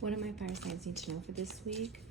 What do my fire signs need to know for this week?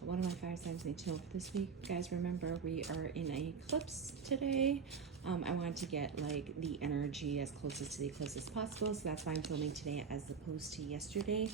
What do my fire signs need to know for this week? Guys, remember we are in an eclipse today. I wanted to get like the energy as closest to the eclipse as possible, so that's why I'm filming today as opposed to yesterday.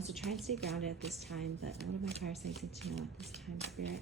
So try and stay grounded at this time, but what do my fire signs need to know at this time, Spirit?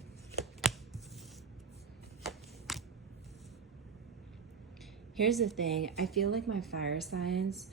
Here's the thing. I feel like my fire signs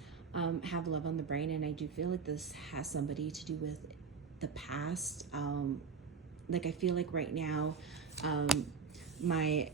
have love on the brain, and I do feel like this has somebody to do with the past. Like I feel like right now, my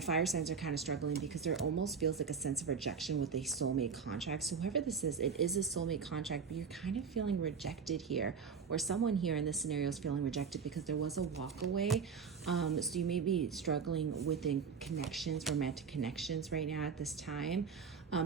fire signs are kind of struggling because there almost feels like a sense of rejection with a soulmate contract. So whoever this is, it is a soulmate contract, but you're kind of feeling rejected here, or someone here in this scenario is feeling rejected because there was a walk away. So you may be struggling within connections, romantic connections right now at this time.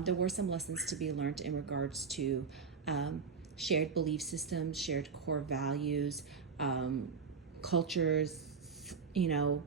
There were some lessons to be learned in regards to shared belief systems, shared core values, cultures, you know,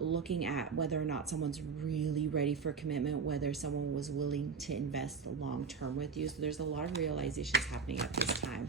looking at whether or not someone's really ready for commitment, whether someone was willing to invest long-term with you. So there's a lot of realizations happening at this time.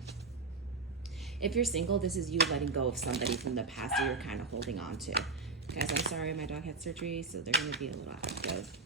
If you're single, this is you letting go of somebody from the past that you're kind of holding on to. Guys, I'm sorry, my dog had surgery, so they're going to be a little active.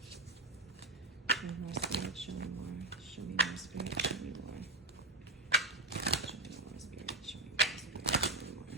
Show me more spirit, show me more. Show me more spirit, show me more. Show me more spirit, show me more spirit, show me more.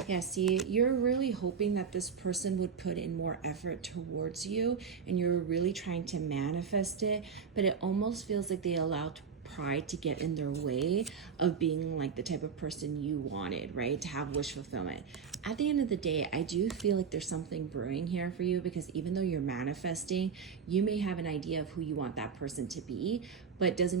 Yeah, see, you're really hoping that this person would put in more effort towards you, and you're really trying to manifest it, but it almost feels like they allowed pride to get in their way of being like the type of person you wanted, right? To have wish fulfillment. At the end of the day, I do feel like there's something brewing here for you, because even though you're manifesting, you may have an idea of who you want that person to be, but it doesn't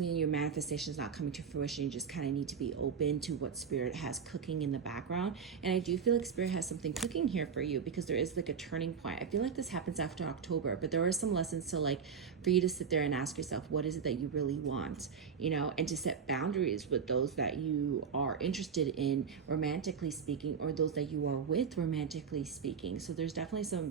mean your manifestation is not coming to fruition. You just kind of need to be open to what Spirit has cooking in the background. And I do feel like Spirit has something cooking here for you, because there is like a turning point. I feel like this happens after October, but there are some lessons to like for you to sit there and ask yourself, what is it that you really want, you know, and to set boundaries with those that you are interested in romantically speaking, or those that you are with romantically speaking. So there's definitely some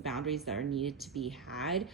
boundaries that are needed to be had.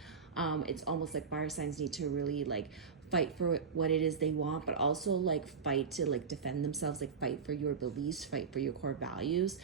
It's almost like fire signs need to really like fight for what it is they want, but also like fight to like defend themselves, like fight for your beliefs, fight for your core values.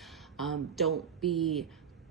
Don't be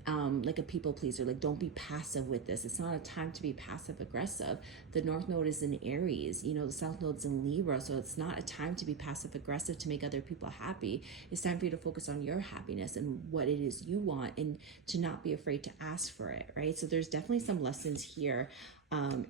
like a people pleaser. Like, don't be passive with this. It's not a time to be passive aggressive. The North Node is in Aries, you know, the South Node's in Libra, so it's not a time to be passive aggressive to make other people happy. It's time for you to focus on your happiness and what it is you want, and to not be afraid to ask for it, right? So there's definitely some lessons here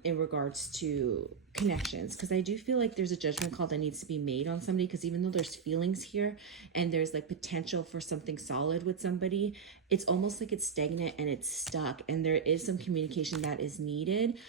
in regards to connections, because I do feel like there's a judgment call that needs to be made on somebody, because even though there's feelings here and there's like potential for something solid with somebody, it's almost like it's stagnant and it's stuck, and there is some communication that is needed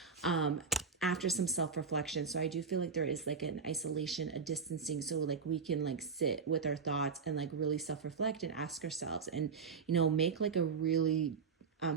after some self-reflection. So I do feel like there is like an isolation, a distancing, so like we can like sit with our thoughts and like really self-reflect and ask ourselves, and you know, make like a really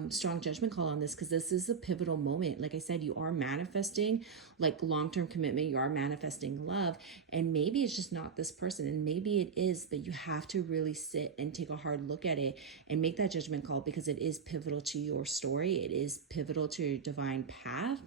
strong judgment call on this, because this is a pivotal moment. Like I said, you are manifesting like long-term commitment, you are manifesting love, and maybe it's just not this person, and maybe it is, but you have to really sit and take a hard look at it and make that judgment call, because it is pivotal to your story, it is pivotal to your divine path.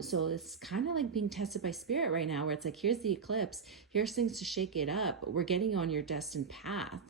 So it's kind of like being tested by Spirit right now, where it's like, here's the eclipse, here's things to shake it up, we're getting on your destined path.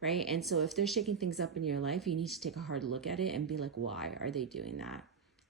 Right? And so if they're shaking things up in your life, you need to take a hard look at it and be like, why are they doing that?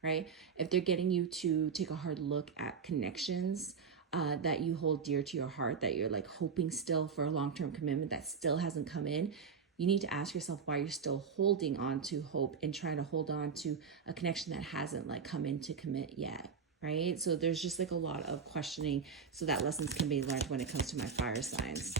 Right? If they're getting you to take a hard look at connections that you hold dear to your heart, that you're like hoping still for a long-term commitment that still hasn't come in, you need to ask yourself why you're still holding on to hope and trying to hold on to a connection that hasn't like come in to commit yet. Right? So there's just like a lot of questioning, so that lessons can be learned when it comes to my fire signs.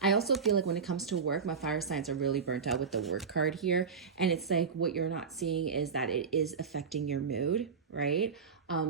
I also feel like when it comes to work, my fire signs are really burnt out with the work card here. And it's like what you're not seeing is that it is affecting your mood, right?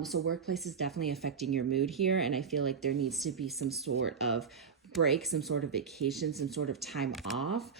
So workplace is definitely affecting your mood here. And I feel like there needs to be some sort of break, some sort of vacation, some sort of time off.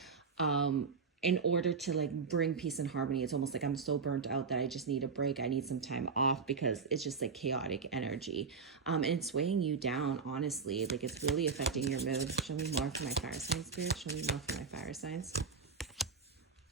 In order to like bring peace and harmony. It's almost like I'm so burnt out that I just need a break. I need some time off, because it's just like chaotic energy. And it's weighing you down, honestly. Like it's really affecting your mood. Show me more for my fire signs, Spirit. Show me more for my fire signs.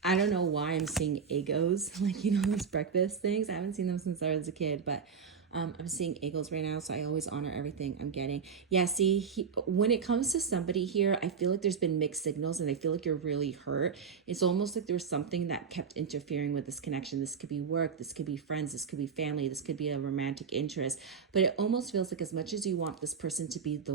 I don't know why I'm seeing Eggos, like, you know, those breakfast things. I haven't seen them since I was a kid, but I'm seeing eagles right now, so I always honor everything I'm getting. Yeah, see, when it comes to somebody here, I feel like there's been mixed signals and I feel like you're really hurt. It's almost like there's something that kept interfering with this connection. This could be work, this could be friends, this could be family, this could be a romantic interest. But it almost feels like as much as you want this person to be the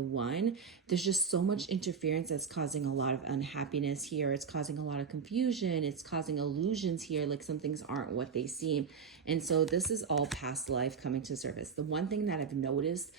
one, there's just so much interference that's causing a lot of unhappiness here. It's causing a lot of confusion. It's causing illusions here, like some things aren't what they seem. And so this is all past life coming to surface. The one thing that I've noticed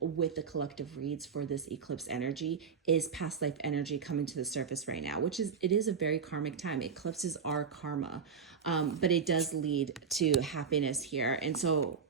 with the collective reads for this eclipse energy is past life energy coming to the surface right now, which is, it is a very karmic time. Eclipses are karma, but it does lead to happiness here. And so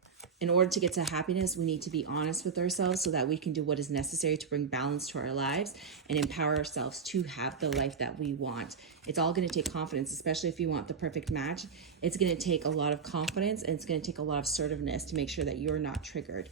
in order to get to happiness, we need to be honest with ourselves so that we can do what is necessary to bring balance to our lives and empower ourselves to have the life that we want. It's all going to take confidence, especially if you want the perfect match. It's going to take a lot of confidence, and it's going to take a lot of assertiveness to make sure that you're not triggered.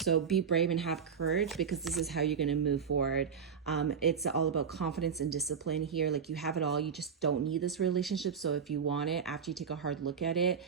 So be brave and have courage, because this is how you're going to move forward. It's all about confidence and discipline here. Like, you have it all. You just don't need this relationship. So if you want it, after you take a hard look at it,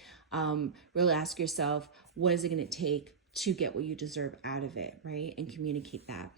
really ask yourself, what is it going to take to get what you deserve out of it, right? And communicate that.